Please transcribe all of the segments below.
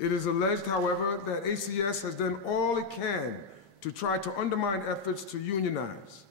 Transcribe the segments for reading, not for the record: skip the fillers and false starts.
It is alleged, however, that ACS has done all it can to try to undermine efforts to unionize.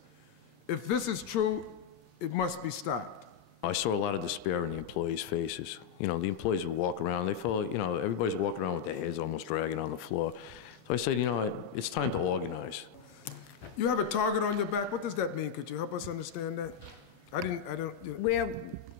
If this is true, it must be stopped. I saw a lot of despair in the employees' faces. You know, the employees would walk around, they felt, you know, everybody's walking around with their heads almost dragging on the floor. So I said, you know, it's time to organize. You have a target on your back. What does that mean? Could you help us understand that? I don't, you know.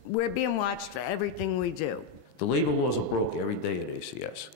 We're being watched for everything we do. The labor laws are broke every day at ACS.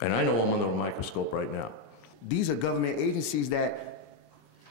And I know I'm under a microscope right now. These are government agencies that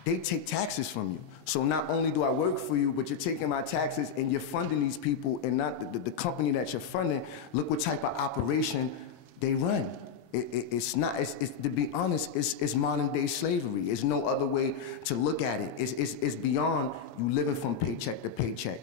they take taxes from you. So not only do I work for you, but you're taking my taxes and you're funding these people and not the company that you're funding. Look what type of operation they run. It's not, to be honest, it's modern day slavery. There's no other way to look at it. It's beyond you living from paycheck to paycheck.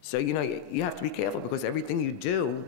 So, you know, you have to be careful because everything you do,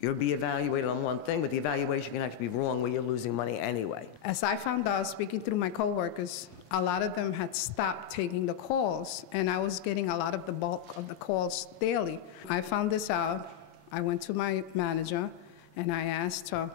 you'll be evaluated on one thing, but the evaluation can actually be wrong where you're losing money anyway. As I found out, speaking through my coworkers, a lot of them had stopped taking the calls, and I was getting a lot of the bulk of the calls daily. I found this out. I went to my manager, and I asked her,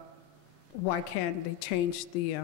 why can't they change the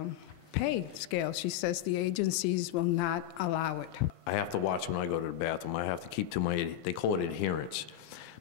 pay scale? She says the agencies will not allow it. I have to watch when I go to the bathroom. I have to keep to my, they call it adherence,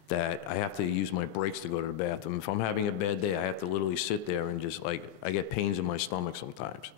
that I have to use my breaks to go to the bathroom. If I'm having a bad day, I have to literally sit there and just like, I get pains in my stomach sometimes.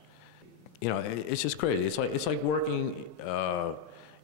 You know, it's just crazy. It's like working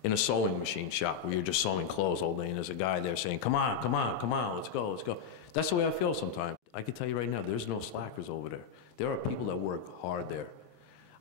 in a sewing machine shop where you're just sewing clothes all day and there's a guy there saying, come on, come on, come on, let's go, let's go. That's the way I feel sometimes. I can tell you right now, there's no slackers over there. There are people that work hard there.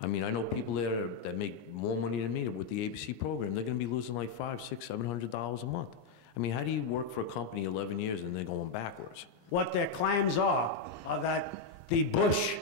I mean, I know people there that make more money than me with the ABC program. They're gonna be losing like $500, $600, $700 a month. I mean, how do you work for a company 11 years and they're going backwards? What their claims are that the Bush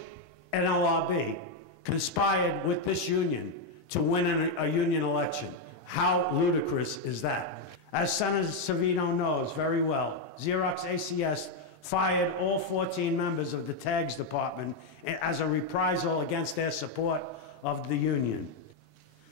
NLRB conspired with this union to win a union election. How ludicrous is that? As Senator Savino knows very well, Xerox ACS fired all 14 members of the tags department as a reprisal against their support of the union.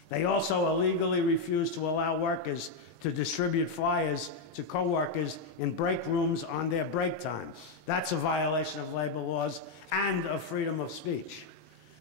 They also illegally refused to allow workers to distribute flyers to co-workers in break rooms on their break time. That's a violation of labor laws and of freedom of speech.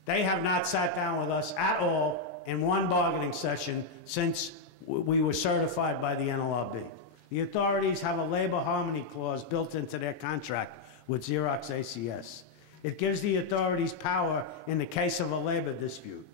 They have not sat down with us at all in one bargaining session since we were certified by the NLRB. The authorities have a labor harmony clause built into their contract with Xerox ACS. It gives the authorities power in the case of a labor dispute.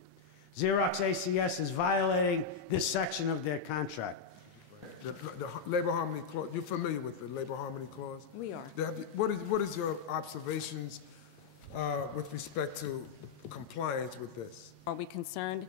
Xerox ACS is violating this section of their contract. The labor harmony clause, you're familiar with the labor harmony clause? We are. What is your observations with respect to compliance with this? Are we concerned?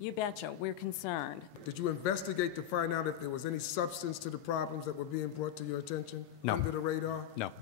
You betcha, we're concerned. Did you investigate to find out if there was any substance to the problems that were being brought to your attention? No. Under the radar? No.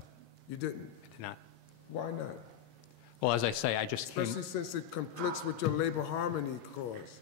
You didn't? I did not. Why not? Well, as I say, I just Especially since it conflicts with your labor harmony clause.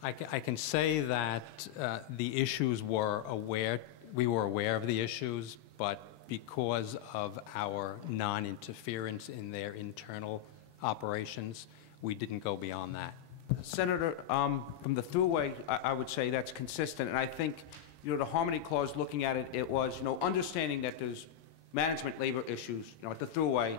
I can say that the issues were aware, we were aware of the issues, but because of our non-interference in their internal operations, we didn't go beyond that. Senator, from the throughway, I would say that's consistent, and I think, you know, the harmony clause, looking at it, it was, you know, understanding that there's management labor issues, you know, at the throughway,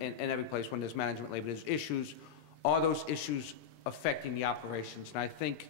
in every place when there's management labor, there's issues. Are those issues affecting the operations? And I think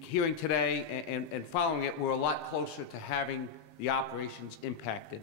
hearing today and following it, we're a lot closer to having the operations impacted,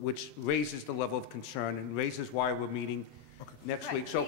which raises the level of concern and raises why we're meeting next week. So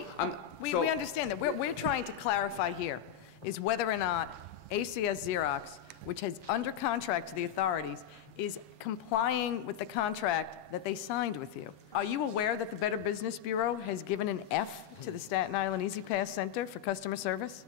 we understand that. We're trying to clarify here is whether or not ACS Xerox, which has under contract to the authorities, is complying with the contract that they signed with you. Are you aware that the Better Business Bureau has given an F to the Staten Island E-Z Pass Center for customer service?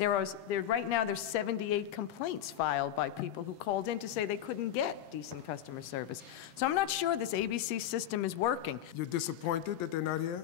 Right now, there's 78 complaints filed by people who called in to say they couldn't get decent customer service. So I'm not sure this ABC system is working. You're disappointed that they're not here?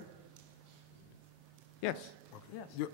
Yes. Okay. Yes.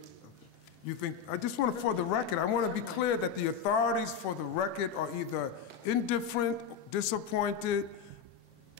You think, I just want to, for the record, I want to be clear that the authorities, for the record, are either indifferent, disappointed,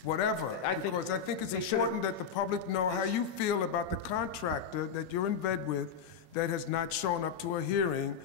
whatever. Because I think it's important that the public know how you feel about the contractor that you're in bed with that has not shown up to a hearing,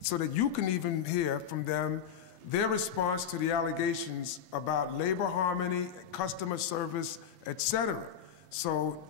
so that you can even hear from them their response to the allegations about labor harmony, customer service, et cetera. So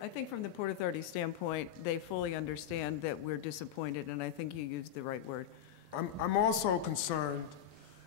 I think from the Port Authority standpoint, they fully understand that we're disappointed, and I think you used the right word. I'm also concerned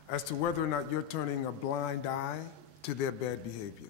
as to whether or not you're turning a blind eye to their bad behavior.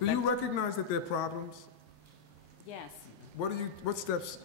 Do you recognize that there are problems? Yes. What steps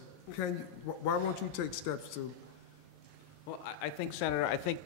why won't you take steps to? Well, I think, Senator, I think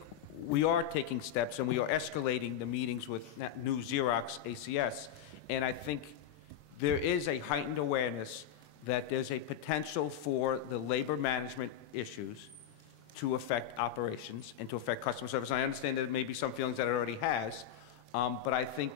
we are taking steps, and we are escalating the meetings with new Xerox ACS, and I think there is a heightened awareness that there's a potential for the labor management issues to affect operations and to affect customer service. And I understand that there may be some feelings that it already has, but I think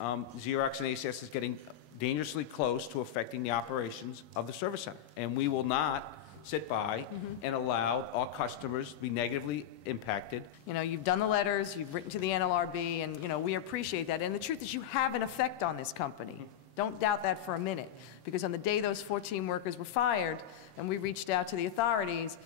Xerox and ACS is getting dangerously close to affecting the operations of the service center, and we will not sit by and allow our customers to be negatively impacted. You know, you've done the letters, you've written to the NLRB, and, you know, we appreciate that. And the truth is you have an effect on this company. Don't doubt that for a minute, because on the day those 14 workers were fired and we reached out to the authorities,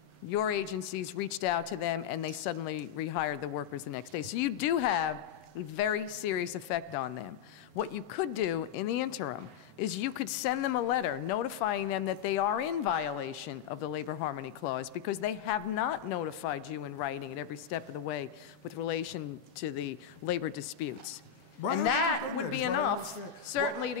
your agencies reached out to them and they suddenly rehired the workers the next day. So you do have a very serious effect on them. What you could do in the interim is you could send them a letter notifying them that they are in violation of the Labor Harmony Clause because they have not notified you in writing at every step of the way with relation to the labor disputes. And that would be enough, certainly, to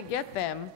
get them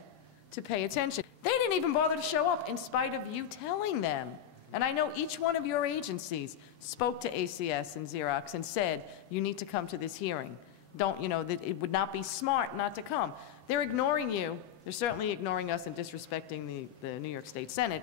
to pay attention. They didn't even bother to show up in spite of you telling them. And I know each one of your agencies spoke to ACS and Xerox and said, you need to come to this hearing. Don't, you know, that it would not be smart not to come. They're ignoring you. They're certainly ignoring us and disrespecting the New York State Senate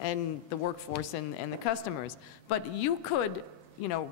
and the workforce and the customers. But you could, you know,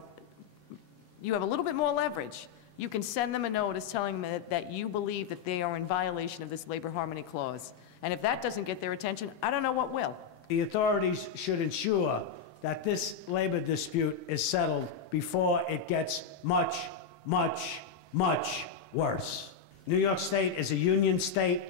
you have a little bit more leverage. You can send them a notice telling them that you believe that they are in violation of this Labor Harmony Clause. And if that doesn't get their attention, I don't know what will. The authorities should ensure that this labor dispute is settled before it gets much, much, much worse. New York State is a union state,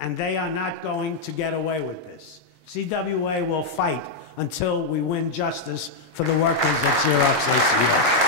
and they are not going to get away with this. CWA will fight until we win justice for the workers at Xerox ACS.